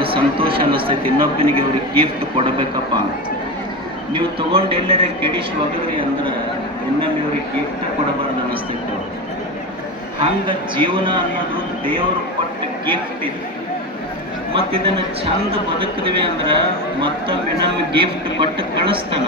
ಮನಸ್ಸಿನಾಗ ಸಂತೋಷ ಅನ್ನಿಸ್ತೈತಿ, ಇನ್ನೊಬ್ಬನಿಗೆ ಅವ್ರಿಗೆ ಗಿಫ್ಟ್ ಕೊಡಬೇಕಪ್ಪ ಅಂತ. ನೀವು ತೊಗೊಂಡು ಎಲ್ಲರ ಕೆಡಿಸಿ ಹೋಗ್ರಿ ಅಂದ್ರೆ ಇನ್ನೊಮ್ಮೆ ಅವ್ರಿಗೆ ಗಿಫ್ಟ್ ಕೊಡಬಾರ್ದು ಅನ್ನಿಸ್ತೈತೆ. ಹಂಗೆ ಜೀವನ ಅನ್ನೋದು ದೇವರು ಕೊಟ್ಟ ಗಿಫ್ಟ್ ಇದೆ. ಮತ್ತು ಇದನ್ನು ಚಂದ ಬದುಕಿದ್ವಿ ಅಂದ್ರೆ ಮತ್ತೊಮ್ಮೆ ನಮ್ಗೆ ಗಿಫ್ಟ್ ಕೊಟ್ಟು ಕಳಿಸ್ತಾನ.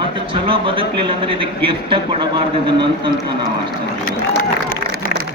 ಮತ್ತು ಚಲೋ ಬದುಕಲಿಲ್ಲ ಅಂದ್ರೆ ಇದಕ್ಕೆ ಗಿಫ್ಟ ಕೊಡಬಾರ್ದು ಇದನ್ನು ಅಂತಂತ ನಾವು ಅಷ್ಟೇ.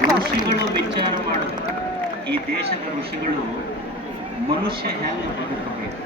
ಋಷಿಗಳು ವಿಚಾರ ಮಾಡೋದು, ಈ ದೇಶದ ಋಷಿಗಳು ಮನುಷ್ಯ ಹೆಂಗೆ ಬದುಕಬೇಕು,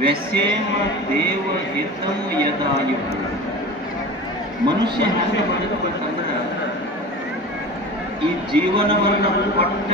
ವ್ಯಸೇಮ ದೇವ ಹಿತಂ ಯದಾಯು, ಮನುಷ್ಯ ಹೆಂಗೆ ಬದುಕಬೇಕಂದ್ರೆ ಈ ಜೀವನವನ್ನು ಕೊಟ್ಟ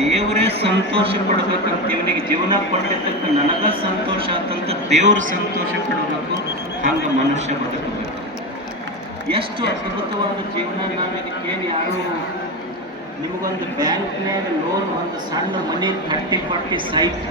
ದೇವರೇ ಸಂತೋಷ ಪಡ್ಬೇಕಂತ, ಇವನಿಗೆ ಜೀವನ ಕೊಟ್ಟಿದ್ದಕ್ಕೆ ನನಗ ಸಂತೋಷ ಆತಂತ ದೇವ್ರ ಸಂತೋಷ ಪಡಬೇಕು. ಹಂಗೆ ಮನುಷ್ಯ ಬದುಕಬೇಕು. ಎಷ್ಟು ಅದ್ಭುತವಾದ ಜೀವನ. ನಾವು ಇದಕ್ಕೇನು ಯಾರು ನಿಮಗೊಂದು ಬ್ಯಾಂಕ್ನಾಗ ಲೋನ್, ಒಂದು ಸಣ್ಣ ಮನೆಗೆ 30-40 ಸೈಟ್,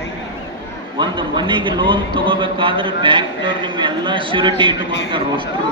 ಒಂದು ಮನೆಗೆ ಲೋನ್ ತಗೋಬೇಕಾದ್ರೆ ಬ್ಯಾಂಕ್ನವ್ರು ನಿಮ್ಮ ಎಲ್ಲ ಶ್ಯೂರಿಟಿ ಇಟ್ಕೊಳ್ತಾರೆ. ಅಷ್ಟು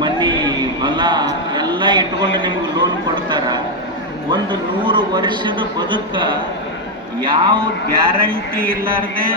ಮನಿ ಹೊಲ ಎಲ್ಲ ಇಟ್ಕೊಂಡು ನಿಮ್ಗೆ ಲೋನ್ ಕೊಡ್ತಾರ. ಒಂದು 100 ವರ್ಷದ ಬದುಕ ಯಾವ ಗ್ಯಾರಂಟಿ ಇಲ್ಲಾರ್ದೆ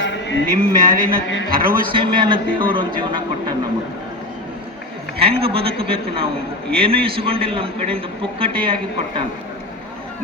ನಿಮ್ಮ ಮ್ಯಾಲಿನ ಭರವಸೆ ಮೇಲೆ ದೇವರು ಒಂದು ಜೀವನ ಕೊಟ್ಟ. ನಮಗೆ ಹೆಂಗೆ ಬದುಕಬೇಕು, ನಾವು ಏನೂ ಇಸ್ಕೊಂಡಿಲ್ಲ, ನಮ್ಮ ಕಡೆಯಿಂದ ಪುಕ್ಕಟೆಯಾಗಿ ಕೊಟ್ಟಾನ.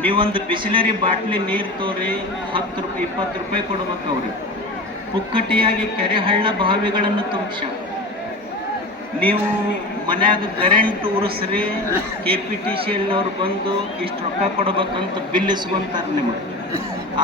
ನೀವೊಂದು ಬಿಸಿಲರಿ ಬಾಟ್ಲಿ ನೀರು ತೋರಿ 10 ರೂಪಾಯಿ 20 ರೂಪಾಯಿ ಕೊಡ್ಬೇಕು ಅವ್ರಿಗೆ. ಪುಕ್ಕಟೆಯಾಗಿ ಕೆರೆ ಹಳ್ಳ ಬಾವಿಗಳನ್ನು ತುಂಬಿಸ. ನೀವು ಮನ್ಯಾಗ ಕರೆಂಟ್ ಉರಿಸ್ರಿ, KPTC ಅವ್ರು ಬಂದು ಇಷ್ಟು ರೊಕ್ಕ ಕೊಡ್ಬೇಕಂತ ಬಿಲ್ ಇಸ್ಕೊಂತಾರೆ ನಿಮಗೆ.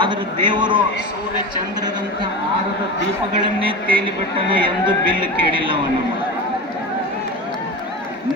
ಆದರೆ ದೇವರು ಸೂರ್ಯ ಚಂದ್ರದಂಥ ಆರದ ದೀಪಗಳನ್ನೇ ತೇಲಿ ಬಿಟ್ಟನ, ಎಂದು ಬಿಲ್ ಕೇಳಿಲ್ಲವ ನಮಗೆ.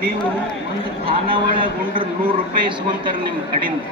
ನೀವು ಒಂದು ಖಾನಾವಳ ಗುಂಡ್ರೆ 100 ರೂಪಾಯಿ ಇಸ್ಕೊಂತಾರೆ ನಿಮ್ಮ ಕಡೆಯಿಂದ.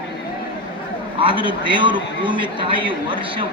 ಆದರೆ ದೇವರು ಭೂಮಿ ತಾಯಿ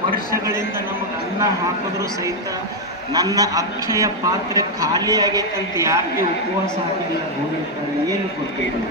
ವರ್ಷಗಳಿಂದ ನಮಗೆ ಅನ್ನ ಹಾಕಿದ್ರು ಸಹಿತ ನನ್ನ ಅಕ್ಷಯ ಪಾತ್ರೆ ಖಾಲಿ ಆಗೈತಂತ ಯಾಕೆ ಉಪವಾಸ ಆಗಿಲ್ಲ ಭೂಮಿ ತಾಯಿ ಏನು ಗೊತ್ತಿಲ್ಲ.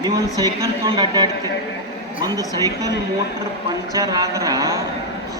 ನೀವೊಂದು ಸೈಕಲ್ ತೊಗೊಂಡು ಅಡ್ಡಾಡ್ತೀರಿ, ಒಂದು ಸೈಕಲ್ ಮೋಟ್ರ್ ಪಂಚರ್ ಆದ್ರೆ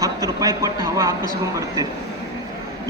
10 ರೂಪಾಯಿ ಕೊಟ್ಟು ಹವಾ ಹಾಕಿಸ್ಕೊಂಡು ಬರ್ತೀರಿ.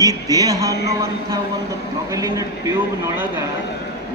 ಈ ದೇಹ ಅನ್ನುವಂಥ ಒಂದು ತೊಗಲಿನ ಟ್ಯೂಬ್ನೊಳಗೆ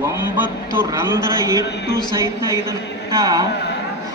9 ರಂಧ್ರ ಇಟ್ಟು ಸಹಿತ ಇದನ್ನ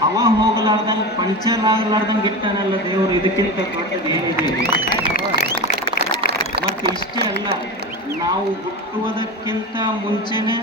ಹವಾ ಹೋಗಲಾರ್ದಂಗೆ, ಪಂಚರ್ ಆಗಲಾರ್ದಂಗೆ ಇಟ್ಟಾನಲ್ಲ ದೇವರು. ಇದಕ್ಕಿಂತ ದೊಡ್ಡದು ಏನಿದೆ? ಮತ್ತು ಇಷ್ಟೇ ಅಲ್ಲ, ನಾವು ಹುಟ್ಟುವುದಕ್ಕಿಂತ ಮುಂಚೆನೆ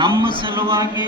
ನಮ್ಮ ಸಲುವಾಗಿ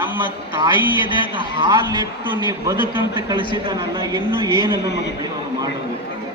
ನಮ್ಮ ತಾಯಿ ಎದೆಯಾಗ ಹಾಲಿಟ್ಟು ನೀ ಬದುಕಂತ ಕಳಿಸಿದಾನಲ್ಲ, ಇನ್ನೂ ಏನು ನಮಗೆ ದೇವರು ಮಾಡಬೇಕು?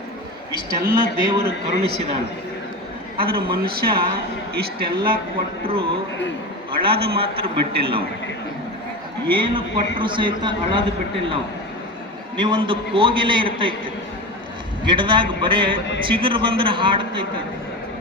ಇಷ್ಟೆಲ್ಲ ದೇವರು ಕರುಣಿಸಿದಾನೆ. ಆದರೆ ಮನುಷ್ಯ ಇಷ್ಟೆಲ್ಲ ಕೊಟ್ಟರು ಅಳಾದ ಮಾತ್ರ ಬಿಟ್ಟಿಲ್ಲ. ನಾವು ಏನು ಕೊಟ್ಟರು ಸಹಿತ ಅಳಾದ ಬಿಟ್ಟಿಲ್ಲ. ನಾವು ನೀವೊಂದು ಕೋಗಿಲೆ ಇರ್ತೈತೆ ಗಿಡದಾಗ, ಬರೇ ಚಿಗುರು ಬಂದ್ರೆ ಹಾಡ್ತೈತೆ.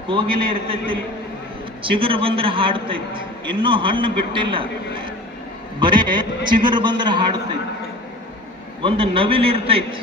ಕೋಗಿಲೆ ಇರ್ತೈತಿ, ಚಿಗುರು ಬಂದ್ರೆ ಹಾಡ್ತೈತಿ. ಇನ್ನೂ ಹಣ್ಣು ಬಿಟ್ಟಿಲ್ಲ, ಬರೇ ಚಿಗುರು ಬಂದ್ರೆ ಹಾಡ್ತೈತಿ. ಒಂದು ನವಿಲು ಇರ್ತೈತಿ,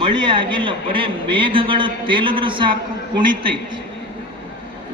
ಮಳೆ ಆಗಿಲ್ಲ, ಬರೇ ಮೇಘಗಳ ತೇಲಿದ್ರೆ ಸಾಕು ಕುಣಿತೈತಿ.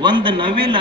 ಒಂದು ನವಿಲ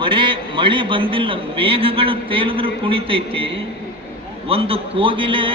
ಬರೇ ಮಳೆ ಬಂದಿಲ್ಲ, ಮೇಘಗಳು ತೇಲಿದ್ರೆ ಕುಣಿತೈತಿ. ಒಂದು ಕೋಗಿಲೆ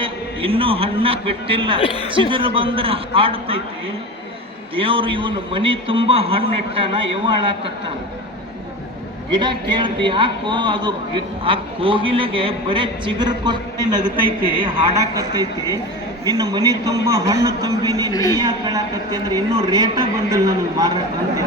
ಇನ್ನೂ ಹಣ್ಣ ಬಿಟ್ಟಿಲ್ಲ, ಚಿಗುರು ಬಂದ್ರೆ ಹಾಡ್ತೈತಿ. ದೇವ್ರು ಇವನು ಮನಿ ತುಂಬ ಹಣ್ಣು ಇಟ್ಟಾನ, ಇವ ಹಾಳಾಕತ್ತಾನ. ಗಿಡ ಕೇಳ್ತಿ, ಯಾಕೋ ಅದು ಆ ಕೋಗಿಲೆಗೆ ಬರೇ ಚಿಗುರು ಕೊಟ್ಟು ನಗತೈತಿ, ಹಾಡಾಕತ್ತೈತಿ. ನಿನ್ನ ಮನಿ ತುಂಬ ಹಣ್ಣು ತುಂಬಿ ನೀ ಯಾಕೆ ಹಾಳಾಕತ್ತಿ ಅಂದ್ರೆ ಇನ್ನೂ ರೇಟ ಬಂದಿಲ್ಲ ನನಗೆ ಮಾರಾಟ ಅಂತ.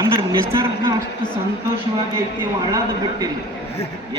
ಅಂದ್ರೆ ನಿಸರ್ಗ ಅಷ್ಟು ಸಂತೋಷವಾಗಿ ಐತಿ, ಅಳಾದು ಬಿಟ್ಟಿಲ್ಲ.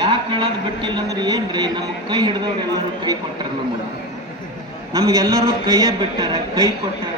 ಯಾಕೆ ಅಳಾದು ಬಿಟ್ಟಿಲ್ಲ ಅಂದ್ರೆ ಏನ್ರಿ, ನಮಗೆ ಕೈ ಹಿಡಿದವ್ರು ಎಲ್ಲರೂ ಕೈ ಕೊಟ್ಟಾರ. ನಮಗೆಲ್ಲರೂ ಕೈಯೇ ಬಿಟ್ಟಾರ, ಕೈ ಕೊಟ್ಟಾರ.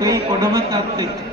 ಕೈ ಕೊಡಬೇಕಾಗ್ತೈತಿ.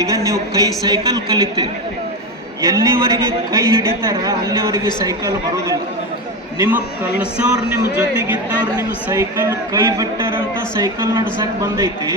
ಈಗ ನೀವು ಸೈಕಲ್ ಕಲಿತೀರಿ, ಎಲ್ಲಿವರೆಗೆ ಕೈ ಹಿಡಿತಾರ ಅಲ್ಲಿವರೆಗೆ ಸೈಕಲ್ ಬರೋದಿಲ್ಲ. ನಿಮಗೆ ಕಲಿಸೋರು, ನಿಮ್ಮ ಜೊತೆಗಿದ್ದವ್ರು ನಿಮ್ಮ ಸೈಕಲ್ ಕೈ ಬಿಟ್ಟಾರಂತ ಸೈಕಲ್ ನಡ್ಸಕ್ಕೆ ಬಂದೈತಿ.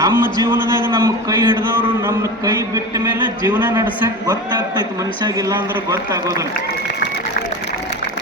ನಮ್ಮ ಜೀವನದಾಗ ನಮ್ಮ ಕೈ ಹಿಡಿದವರು ನಮ್ಮ ಕೈ ಬಿಟ್ಟ ಮೇಲೆ ಜೀವನ ನಡ್ಸಕ್ಕೆ ಗೊತ್ತಾಗ್ತೈತಿ. ಮನುಷ್ಯಾಗಿಲ್ಲ ಅಂದ್ರೆ ಗೊತ್ತಾಗೋದಿಲ್ಲ.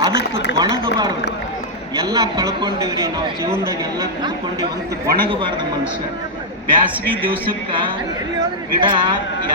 ಅದಕ್ಕೆ ಗೊಣಗಬಾರ್ದು. ಎಲ್ಲ ಕಳ್ಕೊಂಡಿವ್ರಿ ನಾವು ಜೀವನದಾಗ, ಎಲ್ಲ ಕಳ್ಕೊಂಡಿವಿ ಅಂತ ಗೊಣಗಬಾರ್ದು ಮನುಷ್ಯ. ಬ್ಯಾಸಗಿ ದಿವ್ಸಕ್ಕೆ ಗಿಡ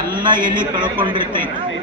ಎಲ್ಲ ಎಲೆ ಕಳ್ಕೊಂಡಿರ್ತೈತಿ.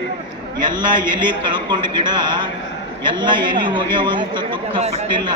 ಎಲ್ಲ ಎಲೆ ಕಳ್ಕೊಂಡು ಗಿಡ ಎಲ್ಲ ಎಲೆ ಹೋಗ್ಯಾವಂತ ದುಃಖ ಪಟ್ಟಿಲ್ಲ.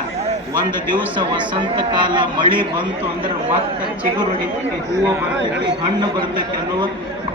ಒಂದು ದಿವಸ ವಸಂತ ಕಾಲ ಮಳೆ ಬಂತು ಅಂದ್ರೆ ಮತ್ತೆ ಚಿಗುರು ಹೊಡಿತೈತಿ, ಹೂವು ಬರ್ತೈತಿ, ಹಣ್ಣು ಬರ್ತೈತಿ ಅನ್ನುವ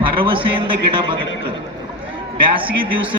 ಭರವಸೆಯಿಂದ ಗಿಡ ಬದುಕ್ತದೆ. ಬ್ಯಾಸಗಿ ದಿವಸ